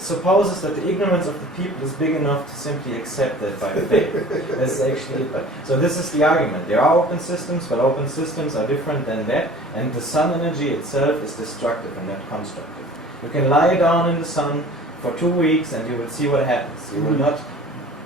supposes that the ignorance of the people is big enough to simply accept it by faith. That's actually it. So this is the argument. There are open systems, but open systems are different than that, and the sun energy itself is destructive and not constructive. You can lie down in the sun for 2 weeks and you will see what happens. You will not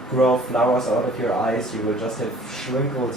grow flowers out of your eyes, you will just have shrinkled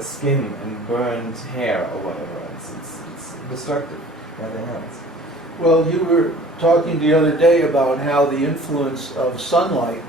skin and burned hair or whatever. It's destructive. Nothing else. Well, you were talking the other day about how the influence of sunlight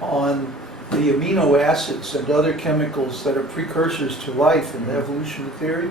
on the amino acids and other chemicals that are precursors to life in the evolutionary theory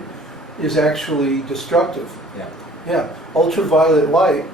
is actually destructive. Yeah. Yeah, ultraviolet light,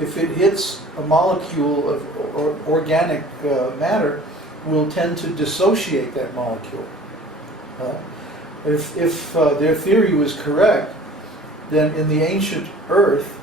if it hits a molecule of organic matter, will tend to dissociate that molecule. If their theory was correct, then in the ancient Earth,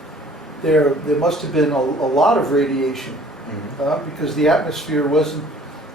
there must have been a lot of radiation because the atmosphere wasn't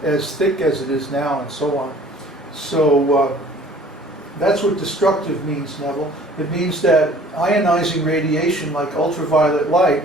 as thick as it is now and so on. So that's what destructive means, Neville. It means that ionizing radiation like ultraviolet light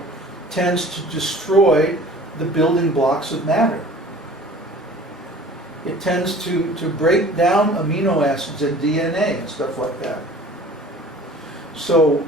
tends to destroy the building blocks of matter. It tends to break down amino acids and DNA and stuff like that. So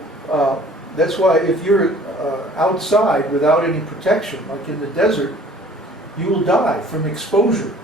that's why if you're outside without any protection, like in the desert, you will die from exposure.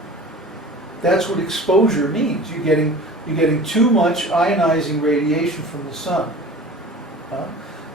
That's what exposure means. You're getting too much ionizing radiation from the sun.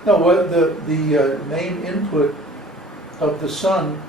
Now, what the main input of the sun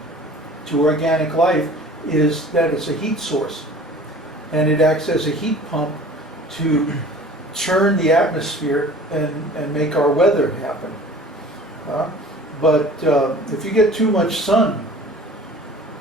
to organic life is that it's a heat source, and it acts as a heat pump to churn the atmosphere and make our weather happen. But if you get too much sun,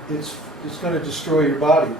it's going to destroy your body.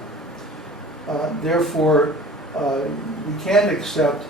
Therefore, we can't accept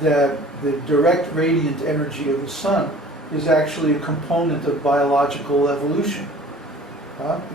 that the direct radiant energy of the sun is actually a component of biological evolution.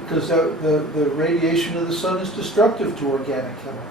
Because the radiation of the sun is destructive to organic chemicals.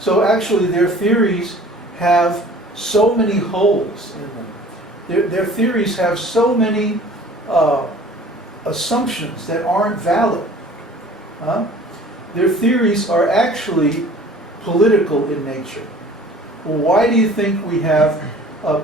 So actually their theories have so many holes in them. Their theories have so many assumptions that aren't valid. Their theories are actually political in nature. Well, why do you think we have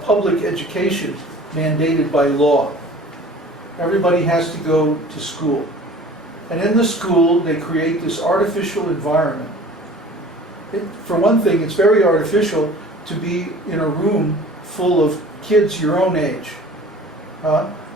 public education mandated by law? Everybody has to go to school. And in the school, they create this artificial environment. For one thing, it's very artificial to be in a room full of kids your own age.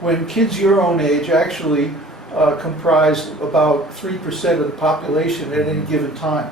When kids your own age actually comprise about 3% of the population at any given time.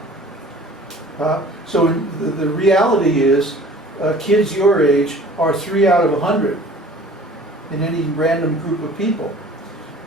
So the reality is, kids your age are 3 out of 100 in any random group of people.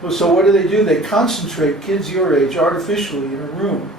So what do? They concentrate kids your age artificially in a room.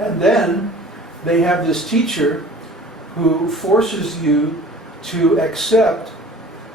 And then they have this teacher who forces you to accept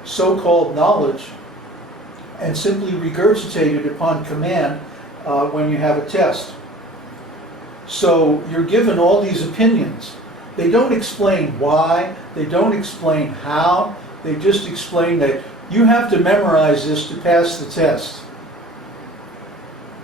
so-called knowledge and simply regurgitate it upon command when you have a test. So you're given all these opinions. They don't explain why, they don't explain how, they just explain that you have to memorize this to pass the test.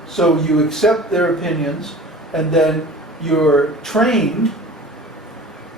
So you accept their opinions, and then you're trained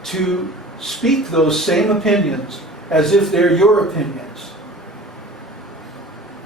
to speak those same opinions as if they're your opinions.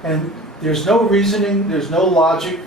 And there's no reasoning, there's no logic,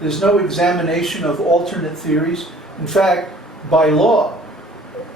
there's no examination of alternate theories. In fact, by law,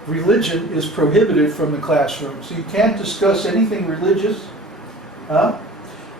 religion is prohibited from the classroom. So you can't discuss anything religious.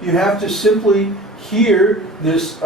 You have to simply hear this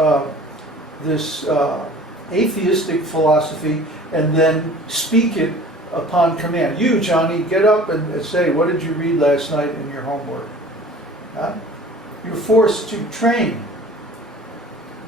atheistic philosophy and then speak it upon command. You, Johnny, get up and say, what did you read last night in your homework? You're forced to train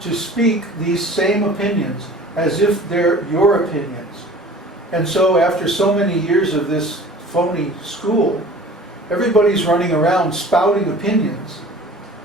to speak these same opinions as if they're your opinions. And so after so many years of this phony school, everybody's running around spouting opinions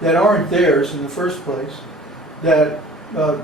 that aren't theirs in the first place, that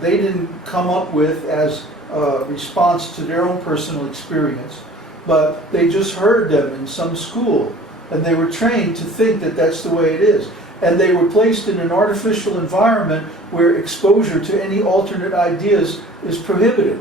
they didn't come up with as a response to their own personal experience, but they just heard them in some school, and they were trained to think that that's the way it is. and they were placed in an artificial environment where exposure to any alternate ideas is prohibited.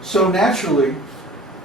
So naturally,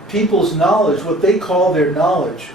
people's knowledge, what they call their knowledge,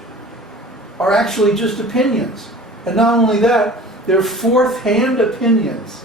are actually just opinions. And not only that, they're fourth-hand opinions,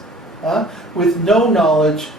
with no knowledge,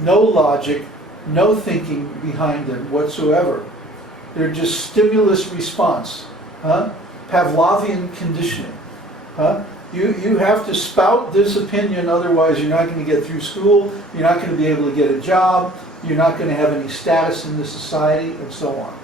no logic, no thinking behind them whatsoever. They're just stimulus response, Pavlovian conditioning. You have to spout this opinion, otherwise you're not going to get through school, you're not going to be able to get a job, you're not going to have any status in the society, and so on.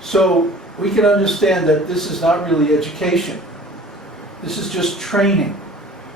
So we can understand that this is not really education. This is just training.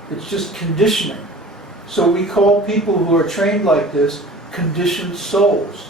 It's just conditioning. So we call people who are trained like this conditioned souls.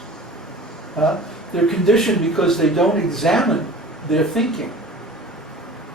They're conditioned because they don't examine their thinking.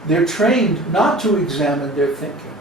They're trained not to examine their thinking.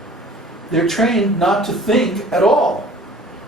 They're trained not to think at all,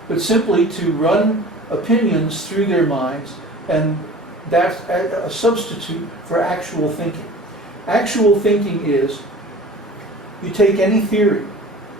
but simply to run opinions through their minds, and that's a substitute for actual thinking. Actual thinking is, you take any theory,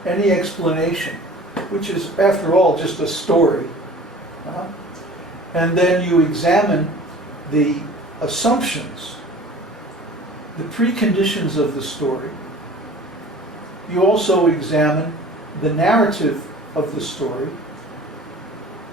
any explanation, which is, after all, just a story, and then you examine the assumptions, the preconditions of the story. You also examine the narrative of the story,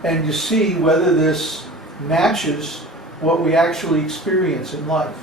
and you see whether this matches what we actually experience in life.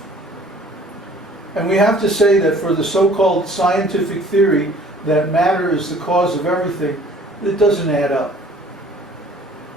And we have to say that for the so-called scientific theory that matter is the cause of everything, it doesn't add up.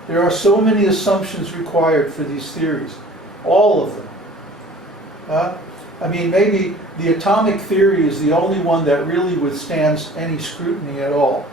There are so many assumptions required for these theories, all of them. I mean, maybe the atomic theory is the only one that really withstands any scrutiny at all.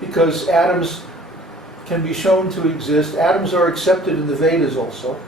Because atoms can be shown to exist. Atoms are accepted in the Vedas also,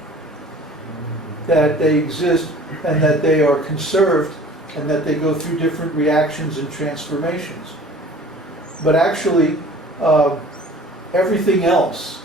that they exist and that they are conserved and that they go through different reactions and transformations. But actually, everything else,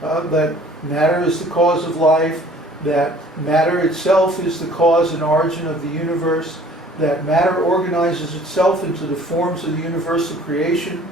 that matter is the cause of life, that matter itself is the cause and origin of the universe, that matter organizes itself into the forms of the universal creation,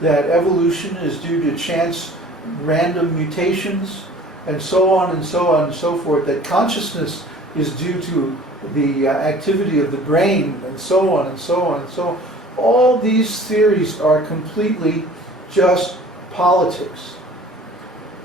that evolution is due to chance random mutations, and so on and so on and so forth, that consciousness is due to the activity of the brain, and so on and so on and so on. All these theories are completely just politics.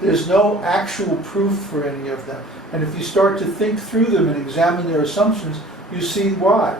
There's no actual proof for any of them. And if you start to think through them and examine their assumptions, you see why.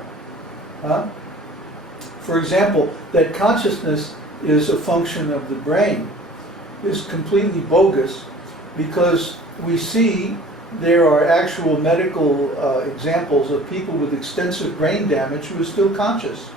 For example, that consciousness is a function of the brain is completely bogus, because we see there are actual medical examples of people with extensive brain damage who are still conscious.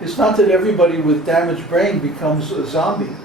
It's not that everybody with damaged brain becomes a zombie.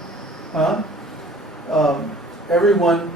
Everyone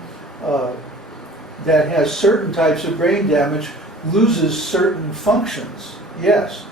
that has certain types of brain damage loses certain functions, yes.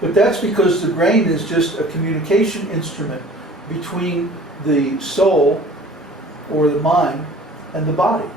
But that's because the brain is just a communication instrument between the soul or the mind and the body.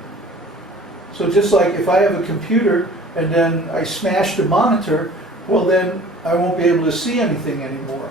So just like if I have a computer and then I smash the monitor, well then I won't be able to see anything anymore.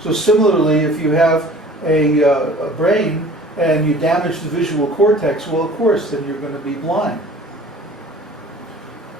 So similarly, if you have a brain and you damage the visual cortex, well of course then you're going to be blind.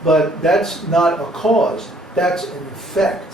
But that's not a cause, that's an effect.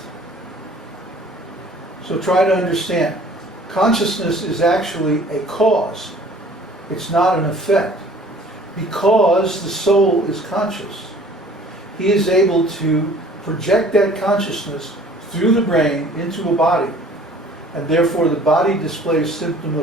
So try to understand, consciousness is actually a cause. It's not an effect. Because the soul is conscious, he is able to project that consciousness through the brain into a body. And therefore the body displays symptoms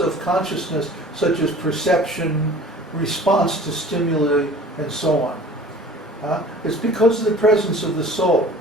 of consciousness, such as perception, response to stimuli, and so on. It's because of the presence of the soul.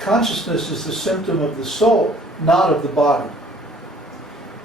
Consciousness is the symptom of the soul, not of the body.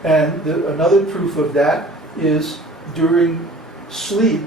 And another proof of that is during sleep,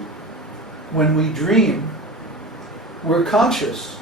when we dream, we're conscious.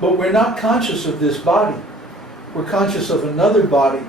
But we're not conscious of this body. We're conscious of another body.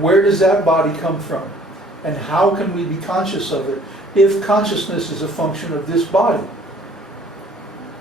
Where does that body come from? And how can we be conscious of it if consciousness is a function of this body?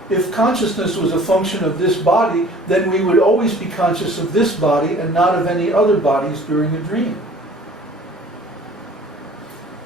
if consciousness was a function of this body, then we would always be conscious of this body and not of any other bodies during a dream.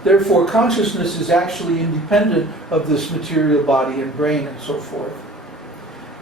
Therefore, consciousness is actually independent of this material body and brain and so forth.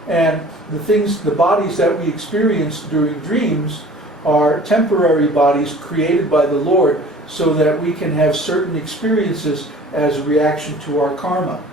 And the bodies that we experience during dreams are temporary bodies created by the Lord so that we can have certain experiences as a reaction to our karma.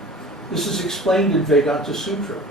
This is explained in Vedānta-sūtra.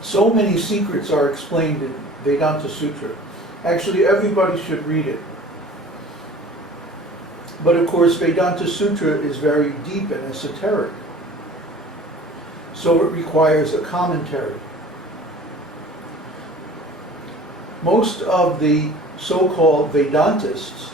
So many secrets are explained in Vedānta-sūtra. Actually, everybody should read it. But of course, Vedānta-sūtra is very deep and esoteric. So it requires a commentary. Most of the so-called Vedantists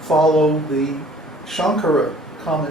follow the Shankara commentary.